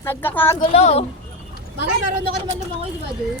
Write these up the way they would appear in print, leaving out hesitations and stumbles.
Nagkakagulo. Bakit marunong ka naman lumangoy, di ba, Joe?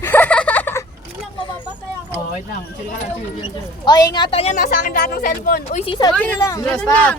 Hindi lang mapapasaya ako. Oh, wait lang. Chill ka lang, chill. O, ingatan niya, nasa akin lahat ng cellphone. Uy, Sisa, chill lang. Sisa, stop!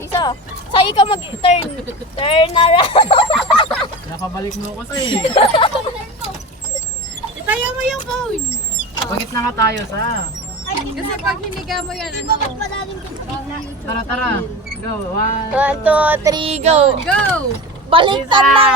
Sisa, sa'yo ikaw mag-turn. Turn around. Nakabalik mo ko sa'yo. Itayo mo yung phone. Bakit na nga tayo sa? Kasi pag hiniga mo yan, ano? Tara. Go, 1, 1, 2, 3, go. Go! Baliktad na.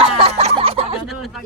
Pag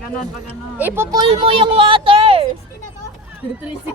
ganon. Ipupul mo yung water. 360.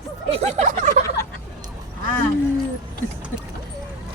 Ah,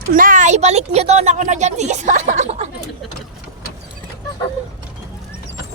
Na, ibalik nyo doon. Ako na dyan, Sisa.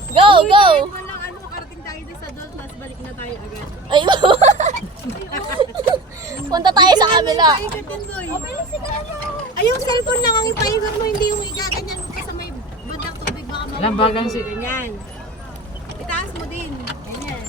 Go. Walang ano, karating tayo din sa doon, mas balik na tayo agad. Ay, punta tayo sa kabila. Paikot din, boy. Ay, yung cellphone lang ang ipaikot mo, hindi yung igaganyan mo pa sa may bandang tubig. Baka mawala. Ilang bagang si... Ganyan. Itaas mo din. Ganyan.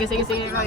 Sige, ikaw.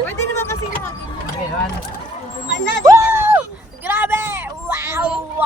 Pwede naman kasi nakaganyan. Okay, 1. Woo! Grabe! Wow!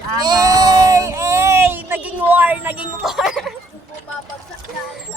Hey, Hey! Naging war!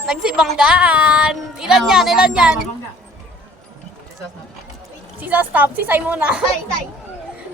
Nagsibanggaan! Ilan yan? Sisa, stop. Sisay muna.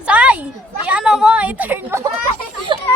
Say! I-ano mo, i-turn mo.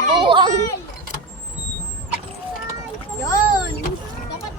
Buwang. Yun.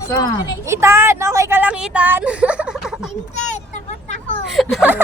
Sa? Itan! Okay ka lang, Itan. Hindi, takot ako.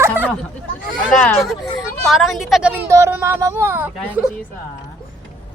Sama. Wala. Parang hindi taga Mindoro mama mo. ah. Hindi kaya ni Sisa.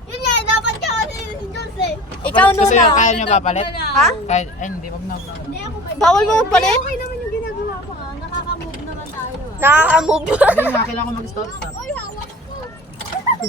Yun nga, dapat ka kasi si Jules eh. Ikaw Gusto nyo, Nuna. kaya nyo papalit? Ha? Kahit, hindi, wag na. Hindi ako may... Bawal mo magpalit? Okay naman yung ginagawa ko ah. Nakaka-move naman tayo ah. Nakaka-move. Hindi nga, kailangan ko mag-stop. Uy, hawak ko.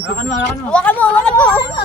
Hawakan mo. Hawakan mo.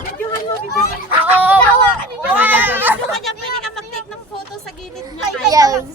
Videohan mo. Oo. Hawakan ninyo. Videohan niya, pwede ka mag-take ng photo sa gilid niya. Yes.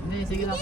Hindi, sige lang.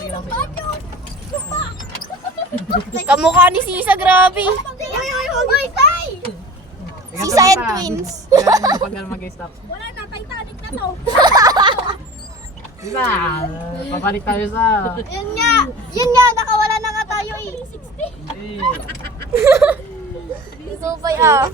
Kamukha ni Sisa, grabe. Uy, Tay! Sisa and twins. Pag mag-stop. Wala na, Titanic na to. Sisa, papalik tayo sa... Yun nga, nakawala na nga tayo eh. 360. Hindi. Supay ah.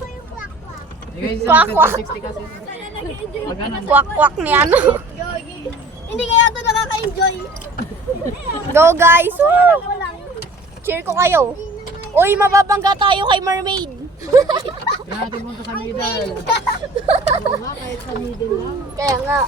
Sige, Sisa, Kwak. 60 kasi. Pag ano. Kwak-kwak ni ano. Hindi kaya ito nakaka-enjoy. Go guys. Woo! Wala. Cheer ko kayo. Uy, mababangga tayo kay Mermaid. Kaya natin punta sa middle. Kahit sa middle lang. Kaya nga.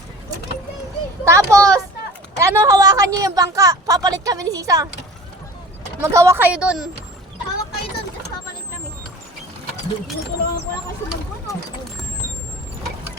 Tapos, ano, hawakan nyo yung bangka. Papalit kami ni Sisa. Maghawak kayo dun. Hawak kayo doon, tapos papalit kami. Tulungan ko lang kasi magpuno.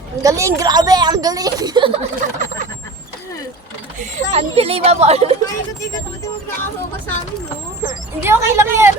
Ang galing, grabe, ang galing. Unbelievable. Ikot-ikot mo, di mo nakakawa sa amin, no? Hindi, okay lang yan.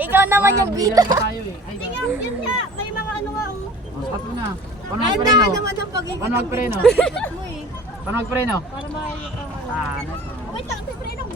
Ikaw naman yung bida. Bilang na tayo eh. Ay, Hindi nga, yun nga, may mga ano nga, oh. stop mo na. Paano Handa magpreno? naman ang pag-ikot. Paano magpreno? Ikot mo eh. Paano magpreno? Para makikita ka. Ah, nice. Wait lang, preno mo.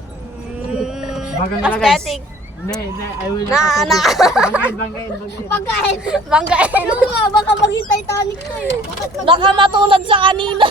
Bagang nila guys. Aesthetic. Hindi, I will not Na- accept this. Banggain. Pagkain. Banggain. Ano nga, baka maging Titanic to eh. Baka matulad sa kanina.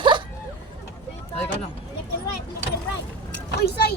Ay, ikaw lang. Left and right. Uy, Say.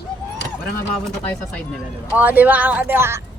Para mapapunta tayo sa side nila, di ba? Oh, di ba?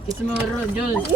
Kiss mo, Jules.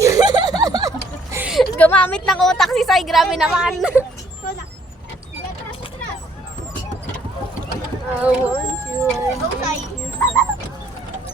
Gumamit ng utak si Sai, grabe naman. Ito na. Atras. Go, Say.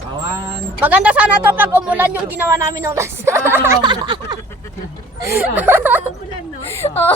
Pawan. Maganda sana to pag umulan yung ginawa namin nung last. Ulan, no? Oo.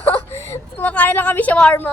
Kumakain lang kami shawarma.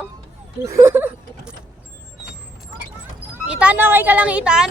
Itan, okay ka lang, Itan?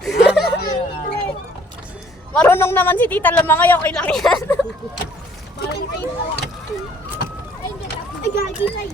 Hindi. Marunong naman si Tita Lamangay, okay lang yan. Parang tayo gawa. Ay, gagi, Say.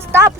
Stop.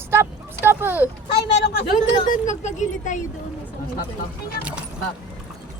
Say, meron kasi doon. Magpagilid tayo doon. Stop.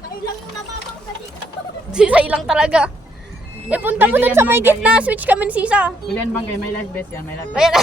Ay, lang yung namamang sa dito. Si Sai lang talaga. Eh, punta mo dun sa may gitna, switch kami ni Sisa. Kulian bang kayo? May life vest yan, may life vest. Ayan.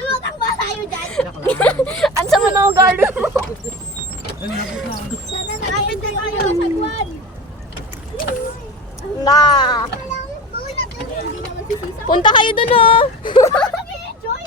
Lutang ba tayo dyan? Joke lang. Ansa mo na ang garden mo? Ay, napos na. Sana nakapin din tayo sa Juan. Na. Hindi naman si Sisa. Punta kayo dun, oh. Enjoy.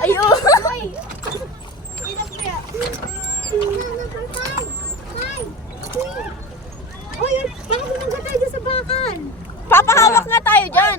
Ayun. Enjoy. Inap kaya.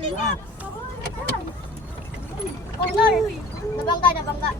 yan. Oh, no. Nabangga. Nabangga.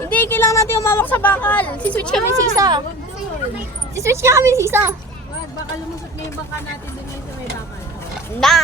Hindi, kailangan natin umawak sa bakal. Si-switch kami si Isa. Si-switch niya kami si Isa. Wag, baka lumusot na yung bangka natin doon ngayon sa may bakal. Na!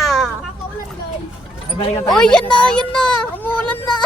Kakaulan, guys. Ay, balikan tayo. Oh, yan na, yan na. Umuulan na.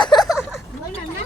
Ulan na?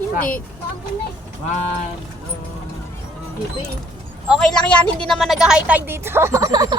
Hindi. Maambon na eh. 1, 2, 3. Okay lang yan, hindi naman nag-high tide dito.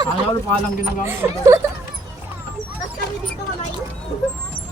Ano pa lang ginagamit ko. Tapos kami dito kamay.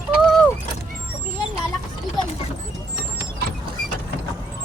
Woo! Okay yan, lalakas ko guys.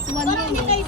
Swan yan eh.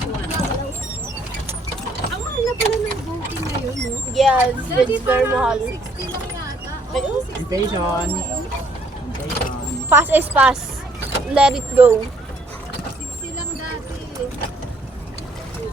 Ang mahal na pala ng boating ngayon, no? Yes, it's very mahal. 60 lang yata. Impatient. Pass is pass. Let it go. 60 lang dati.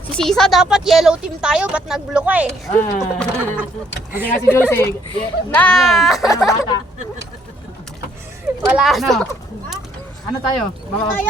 Si Sisa dapat yellow team tayo, ba't nag-blue ka eh? Kasi nga si Jules eh. Na! Ano bata? Wala. Ano? Ano tayo?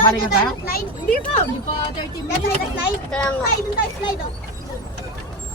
Balikan tayo? Hindi pa. Hindi pa 30 minutes. Kaya nga. Doon tayo slide, oh.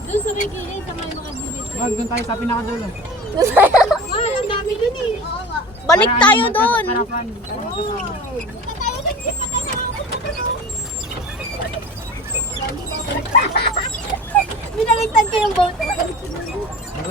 Doon sa may gilid, sa may mga gilid. Wag, doon tayo sa pinakadulo. Mahal, ang dami dun eh. Oo nga. Balik tayo doon. Para fun. Para magkasama. Punta tayo dun, di pa tayo nakakapunta dun. Binaligtad ko yung boat.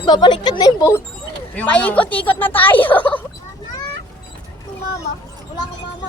Babaliktad na yung boat. Yung ano, Paikot-ikot na tayo. Kung mama, wala kang mama.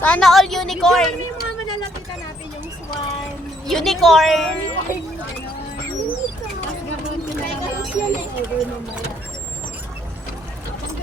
Sana all unicorn. Yung mga malalapitan natin, yung swan. Unicorn. Tapos gagawin ko na lang.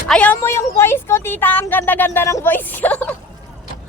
Ayaw mo yung voice ko, tita. Ang ganda-ganda ng voice ko.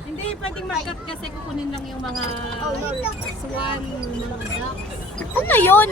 Hindi, pwedeng mag-cut kasi kukunin lang yung mga swan, mga ducks. Ano yun?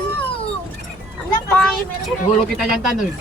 Ang pangit. Siguro kita dyan tanong.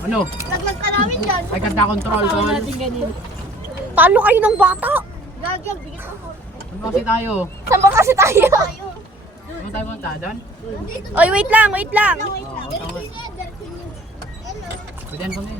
Ano? Laglag ka namin dyan. Ay, ganda control. Baka Tol. natin ganyan. Talo kayo ng bata. Gagawin, bigit ako. Ano kasi tayo? Saan ba kasi tayo? Ano tayo punta? Doon? Oy, wait lang, wait lang. Oo, tama. Pwede yan kami.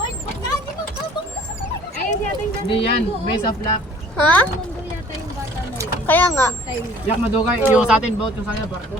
Oy, ba't ka hindi magkabang na sa talaga? Ayun yata yung Hindi yan. Base of luck. Ha? mundo yata yung bata na yun. Kaya nga. Time na. Yak madugay. Yung sa atin boat. Yung sa atin barko.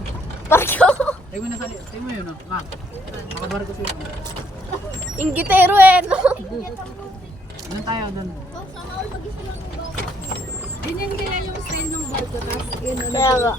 Barko. Tayo mo na sa tayo mo yun. Oh. Ma. Nakabarko siya. Inggitero eh, no? Doon tayo. Doon. Oh, sana all mag-isa lang yung bata. Ganyan nila yung style ng barko. Tapos yun ano. Kaya nga.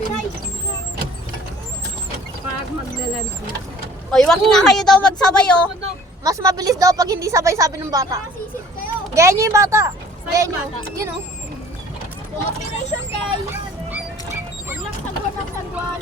Pag maglaland na. Oy, wag na kayo daw magsabay, oh. Mas mabilis daw pag hindi sabay, sabi ng bata. Sisid kayo. Gaya niyo yung bata. Gaya Saan niyo. yung bata? Yun, oh. Operation guys! Huwag lang sagwan.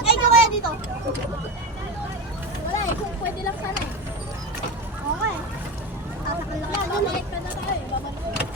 Ay, ikaw kaya dito? Wala eh, kung pwede lang sana eh. Okay. Sasakal lang ako. Baliktad na tayo eh, babalik.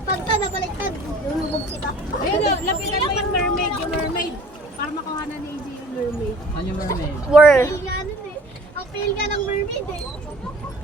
Pagka nabaliktad, lulubog kita. Ayun o, lapitan mo yung mermaid, Para makuha na ni AJ yung mermaid. Ano yung mermaid? Were. Fail nga nun eh. Ang fail nga ng mermaid eh.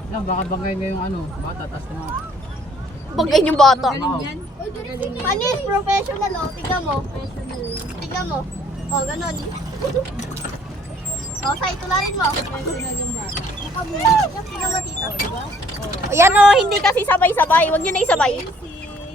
Yan, baka bangay ngayong ano. Bata. Tapos mga. Bagayin yung bata. Wow. Paano yung professional o? Tingnan mo. Tingnan mo. O, ganun. O, say, tularin mo. Professional yung bata. Tingnan mo, tita. Yan, oh. Hindi kasi sabay-sabay. Wag niyo na isabay.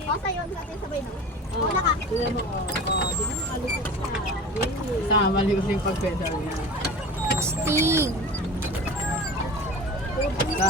O, say, huwag natin sabay na. Una ka. Isa, mali kasi yung pag-pedal niya. Stig. Isa.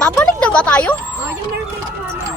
Babalik na ba tayo? O, yung mermaid ko ano.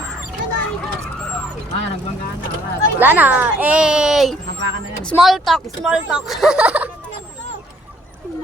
Ah, nagbanggaan na. Wala. Wala na. Eh. Nampakan na yan. Small talk, small talk.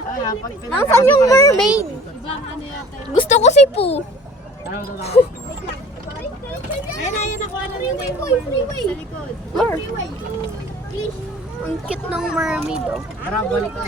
Ay, pag pedal Nasaan ka kasi yung pala mermaid? Ibang ano yata yun. Gusto ko si Pooh. Tara, tara. Ayun, nakuha na rin na yung mermaid sa likod. Mer. Ang cute ng mermaid, oh. Tara, balik ka.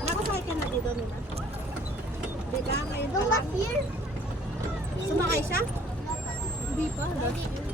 Nakasakay ka na dito nila. Teka, ngayon pa lang. Sumakay siya? Hindi pa.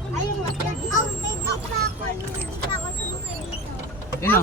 Ayun, last year. Outside out na ako. Hindi pa ako sumakay dito. Yun o.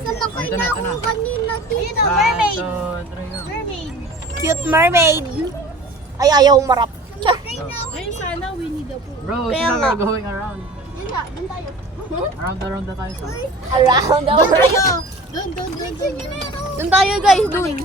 Sumakay Ito na, ito na. kanina dito. 1, 2, 3, go. Mermaid. Cute mermaid. Ay, ayaw humarap. Tsa. Ayun sana, Winnie the Pooh. Bro, Kaya sila nga. we're going around. Dun tayo. Around na tayo sa. Around the world. Doon. Dun tayo, guys. Dun.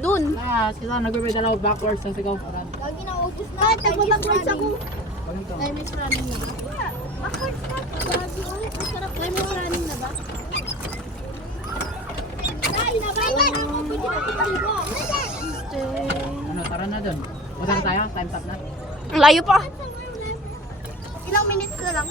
Dun. Ah, sila nagpe-pedal ako backwards ang sigaw. Around. Lagi na ubus na. Ay, tagpa-backwards ako. Pag ito. Ay, Miss Running na. Backwards na. Ang sarap. Try mo running na ba? Ay, nabayan. Pwede natin maligo. Ano, tara na dun. Punta na tayo, time's up na. Ang layo pa. Ilang minutes na lang?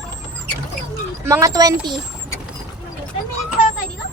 Mga 20. 10 minutes pa lang tayo dito?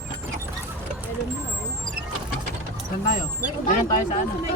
Saan tayo? Meron tayo sa ano? Kayo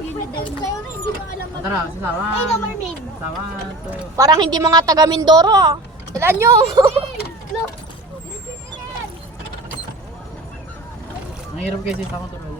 na, hindi mo alam O, tara, sa Sawan. Ay, na mermaid. Sawan, to. Parang hindi mga taga Mindoro ah. Ilan nyo? Look. Ang hirap kasi sa akong tulad.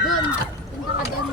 Doon. Punta ka doon.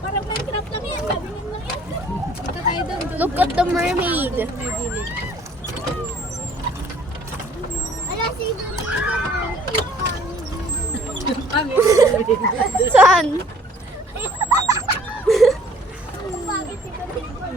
Parang Minecraft lang yan. Sabi niyo lang yan. Punta tayo doon. Look at the mermaid. May gilid. Ala, si Saan?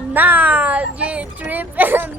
Na, G-trip and...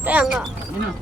Kaya nga. Yun o.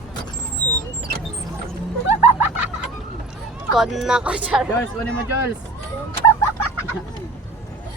Kon na ko, char. Jules, kunin mo, Jules.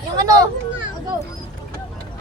Yung ano? Go.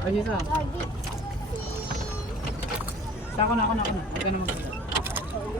Ay, isa. Ako na. Huwag ka na mag-isa.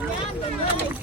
Yan, nice.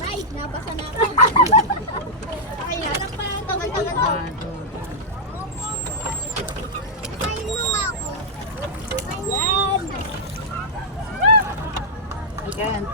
Ay, nabasa na ako. Ay, harap pa. Tagal-tagal to. 1, 2, 3. Ay, mo nga ako. Yan. I can't.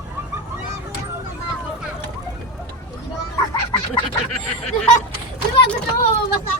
Di ba gusto mo mabasa?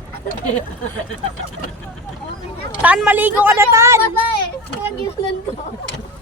Tan, maligo ka na, Tan! Mabasa eh. Kaya ginalan ko.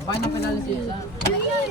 Bakit na pinala si isa? Ayun.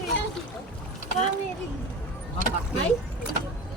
Parang may ring. Bakit?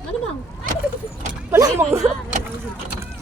Ano bang? Wala mong...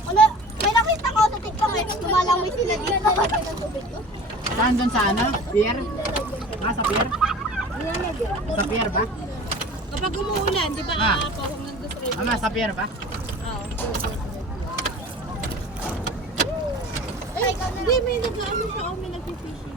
Wala. May nakita ko sa TikTok eh. Tumalangoy sila dito. Saan doon sa ano? Pier? Sa pier? Sa pier ba? Kapag umuulan, di ba Ah. parang nandun sa rin? Sa pier ba? Hindi, may nag-ano siya. May nag-fishing.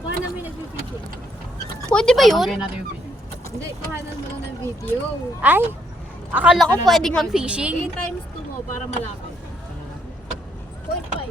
Kuha namin nag-fishing. Pwede ba yun? Banggain natin yung fish. Hindi, kuhanan mo ng video. Ay, akala ko pwedeng mag-fishing. 8 times 2 mo para malapit. 0.5.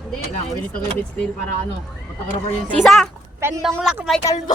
Hindi, Lang, we need to keep it still para ano, photographer yun Sisa, pendong lak may kalbo.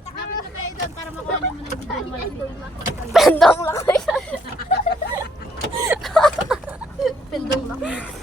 Takapin ko tayo doon para makuha naman ng video na malapit. Pendong lak may kalbo. Pendong lak.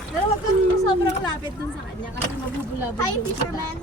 Pero wag kang sobrang lapit dun sa kanya kasi mabubulabog Hi, yung fisherman.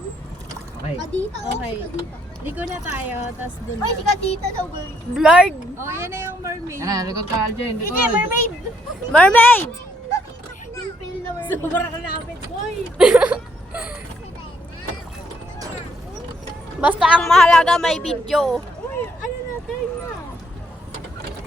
Okay. Kadita, okay. Ligo na tayo, tapos dun Ay, na. si Kadita daw, girl. Blurred. Oh, yan na yung mermaid. Ano, likod ka, Aljen. Likod. Hindi, mermaid. Mermaid! Yung pill na mermaid. Sobrang lapit, boy. Basta ang mahalaga may video. Uy, ano na, turn na.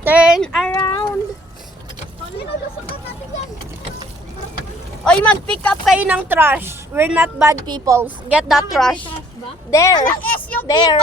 Turn around. Nilusukan natin yan. Oy, mag-pick up kayo ng trash. We're not bad people. Get that trash. ba? There. Walang S yung There.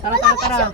Tara, tara, tara.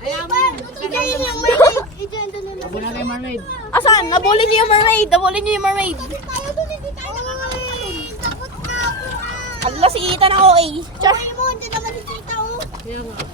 Idiyan yung mermaid. Idiyan doon na. Abuna kayo, mermaid. Asan? Nabulin niyo yung mermaid. Nabulin niyo yung mermaid. Tayo doon, hindi tayo nakakalain. Takot na ako. Ala, si Ethan ako eh. Char. Ay mo, hindi naman nakita oh.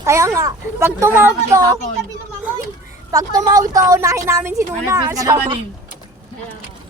Kaya nga, pag tumawag to, Kami lumangoy. pag tumawag to, unahin namin si Nuna. Manifest ka naman eh.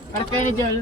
Parang kayo ni Joel.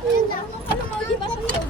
Ayan lang, lumangoy, di ba sa'yo?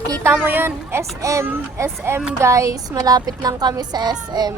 Kita mo yun, SM. SM guys, malapit lang kami sa SM.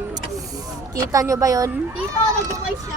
Kita nyo ba yun? Dito, nag-uway siya.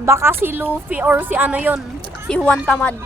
Baka si Luffy or si ano yun, si Juan Tamad.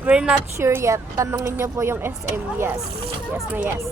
We're not sure yet. Tanungin nyo po yung SM. Yes. Yes na yes.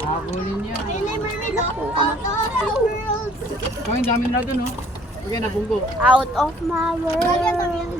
Habulin niya. Ayun na yung mermaid oh. Hello world. Oh, yung dami nila dun, oh. Okay, nabunggo. Out of my Lagyan, world. lagyan.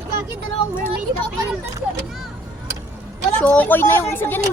Ikagin dalawang mermaid na pill. Shokoy na yung isa dyan eh.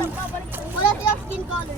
Wala tayong skin color.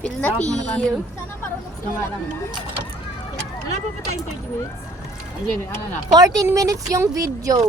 Feel na feel. Sana marunong Ito nga lang. Wala pa pa tayong 30 minutes? Aljen, ano na? 14 minutes yung video.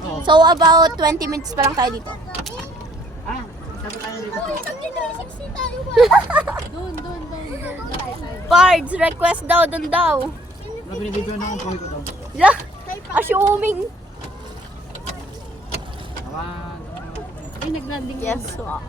Oh. So about 20 minutes pa lang tayo dito. Ah, sabi tayo dito. Nag-360 tayo ba? Doon. Pards, request daw, dun daw. Wala binibidyo na akong pangit ko daw. Yeah, assuming. Awan. Ay, nag-landing Yes, wow.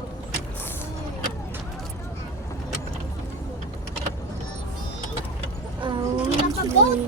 mag-goat.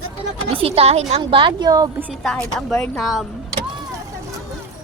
Gato na pala. Bisitahin ang Baguio, bisitahin ang Burnham.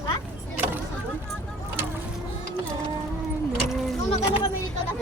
Ha? Nung nagano kami nito na.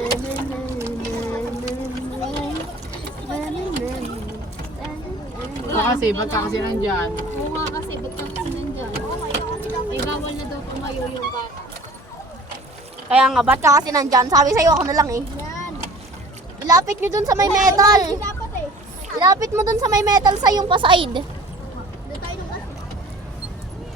Kasi, ba't ka kasi nandyan? Oo nga kasi, ba't ka kasi nandyan? Ay, bawal na daw tumayo yung bata. Kaya nga, ba't ka kasi nandyan? Sabi sa'yo, ako na lang eh. Yan. Ilapit nyo dun sa may metal. Dapat eh. Ilapit mo dun sa may metal sa yung pa-side. Doon tayo nung gas.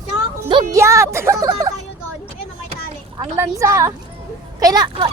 Tsaka kung Dugyat! baba tayo doon, ayun na may tali. Ang lansa.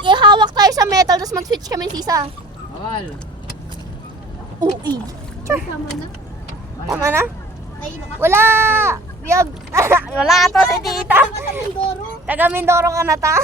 Ihawak tayo sa metal, tapos mag-switch kami sisa. Bawal. Uy. Tama na. Tama na? Ay, baka. Wala! Biyog. Wala to si tita. Baka sa Mindoro. Taga Mindoro ka na ta.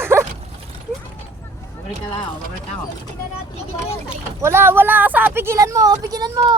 Babalik ka lang ako, babalik ako. Tignan natin. Tignan mo yan sa'yo. Wala sa pigilan mo, pigilan mo.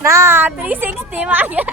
Na, 360 Maya.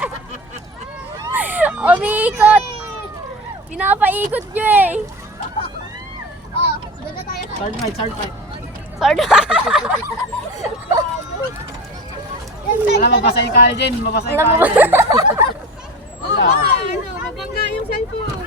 Umiikot. Pinapaikot nyo eh. Oh, doon na tayo sa. Sword fight, sword fight. Sword. Yan sa'yo. Wala, mabasahin ka dyan, mabasahin Alam ka mo ba? dyan. Wala. Mabangga yung cellphone.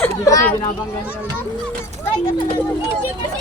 Hindi kasi binabangga ni Arjun.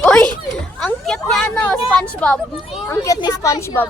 Uy, ang cute niya ano, SpongeBob. Ang cute ni SpongeBob.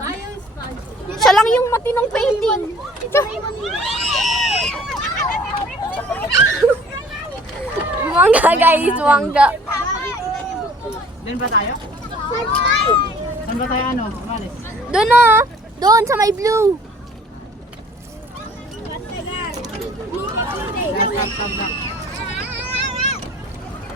Siya lang yung matinong painting. Mangga guys, mangga. Doon ba tayo? Saan ba tayo ano? Umalis? Doon oh, doon sa may blue. Stop, stop, stop.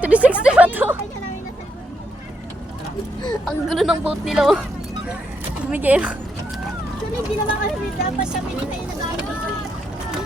360 ba to? Ang gulo ng boat nila oh. Miguel. Actually, hindi naman kasi dapat kami na tayo nag-aaral.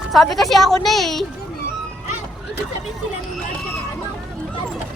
Sabi kasi ako na eh. Ibig sabihin sila ng mga ano?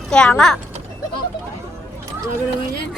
Kaya nga. Bago naman yan.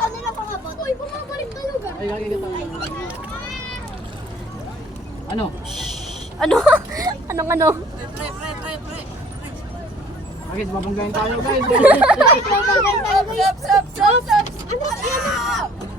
Ano na pangabot? Uy, bumabalik tayo ga. Ay, gagawin ka tayo. Ano? Ano? Anong ano? Guys, babanggain tayo guys. Stop!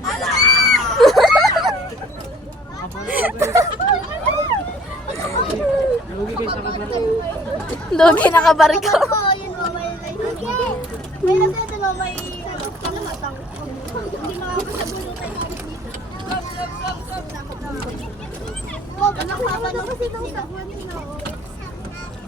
Ano? Ano? Nalugi guys, nakabarko. Dogi nakabarko. Oo, yun o, may light. May nasa ito no, may kalamatang. Hindi makakasabulo tayo dito. Oh, anak haba na kasi nung sabuan nila.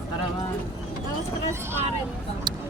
Tara man. Transparent.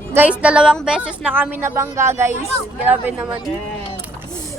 Guys, 2 beses na kami nabangga guys. Grabe naman. Yes.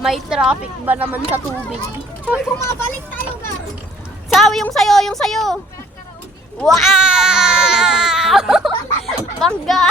May traffic ba naman sa tubig? Uy, bumabalik tayo ga. Sawi yung sayo, yung sayo. Wow! Bangga!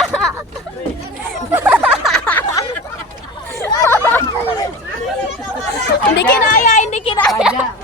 Hindi kinaya, hindi kinaya.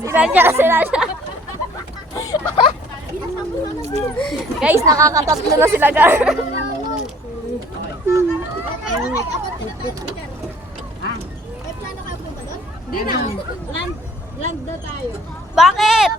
Sinadya. Guys, nakakatatlo na sila guys. Ah, May plano kayo po ba doon? hindi na. Land na tayo. Bakit?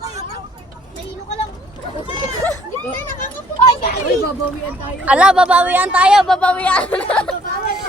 Nahilo ka lang. Hindi na nakakapunta siya. Uy, babawian tayo. Ala, babawian tayo, babawian.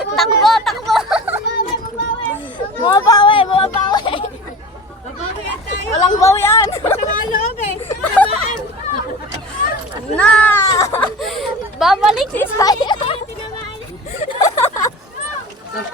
Takbo, takbo. Bumabawi. Babawian tayo. Walang bawian. Sama loob eh. Na! Babalik si Saya. Stop.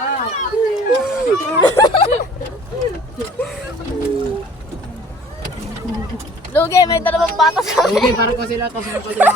Lugi, may 2 bata sa akin. Okay, para ko sila. Tapos pa sila.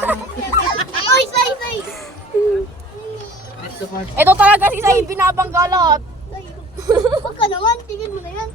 Uy, say. Let's support. Ito talaga si Sai, binabanggalot. Huwag ka naman, tingin mo na yan.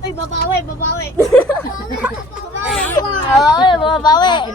Ay, babawi. Bumabawi.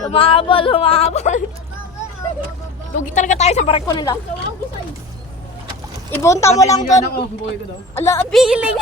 Humahabol. Lugi talaga tayo sa barko nila. Ibunta mo lang doon. Ako, buhay ko daw. Ala, ang feeling.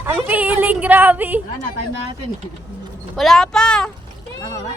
Ang feeling, grabe. Wala na, time natin. Wala pa. Tama ba?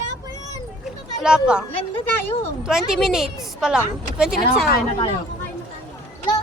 Wala pa. Ganda tayo. 20 minutes pa lang. 20 minutes Ano, kain na na. tayo. Lo,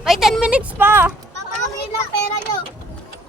May 10 minutes pa. papawin na pera nyo.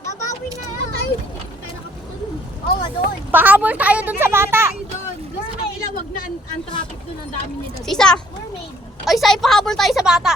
Papawin na tayo. Pera ka pa doon. Oo nga, doon. Pahabol tayo dun sa bata. Doon sa kabila, wag na ang traffic doon, ang dami nila. Sisa. Mermaid. Ay, Sai, pahabol tayo sa bata.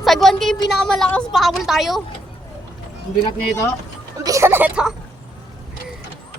Sagwan kayo yung pinakamalakas, pahabol tayo. Ang bigat niya ito. Hindi ka na ito.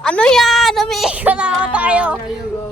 Ano yan? Umiikot na ako tayo.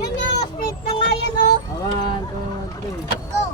Yan nga, straight na nga yan, oh. 1, 2, 3. Go.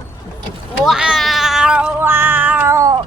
Wow! Wow!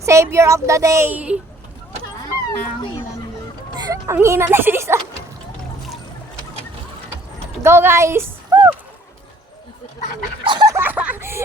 Savior of the day. Ang hina na Sisa. Go guys! Woo!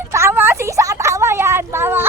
Tama Sisa! Tama yan! Tama!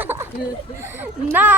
Na!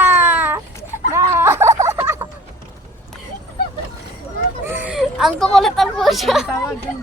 Ang kukulit ang puso. Tawag doon.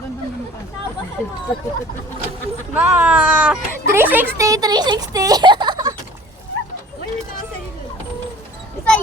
Na! 360! 360! Say,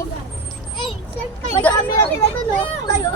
eh, siyempre, may camera sila doon, oh. Tayo.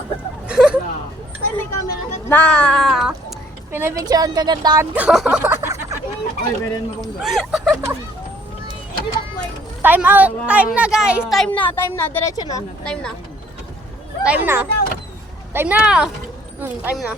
Say, may camera na. Na! Pinipicturean kagandahan ko. Oy, meron mo kong doon. Eh, di ba, Ford? Time out! Time na guys! Time na! Diretso na! Time na! Time na! Time na! Time na!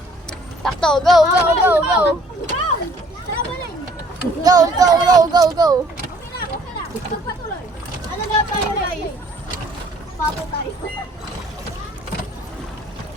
Takto! Go! Go! Go! Go! Go! Go! Go! Go! Okay na. Magpatuloy. Ano daw tayo, guys? Papo tayo.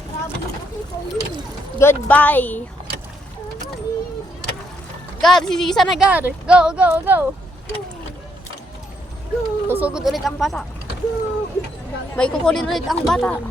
Grabe na kasi po yun. Goodbye! God! Sisisa na God! Go! Go! Go! Susugod ulit ang bata. May kukunin ulit ang bata.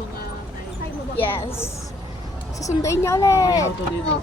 Yes. Susunduin niya ulit. Auto dito.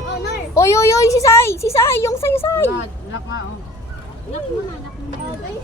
Oh, Nar. Oy, oy, oy, si Sai! Si Sai! Yung Sai! Lock nga, oh. Lock mo na. Okay.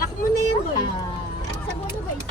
Lock mo na yan, boy. Ah. Sa mo na, guys.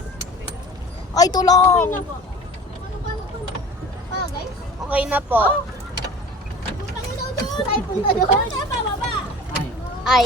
Ay, tulong! Okay na po. Guys. Okay na po. Punta nyo daw doon. Tayo punta doon. Kaya pababa. Ay. Ay.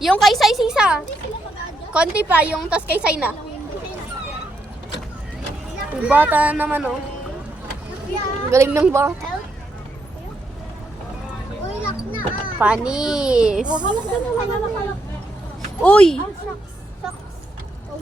Yung kay Sai Sisa. Hindi sila mag-adjust. Konti pa, yung tas kay Sai na. Yung bata na naman, oh. Ang galing ng bata. Uy, lock na ah. Panis. Halak na halak. Uy! Socks.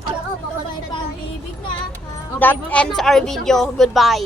Oh, babalik pa ang bibig na. That ends our video. Goodbye.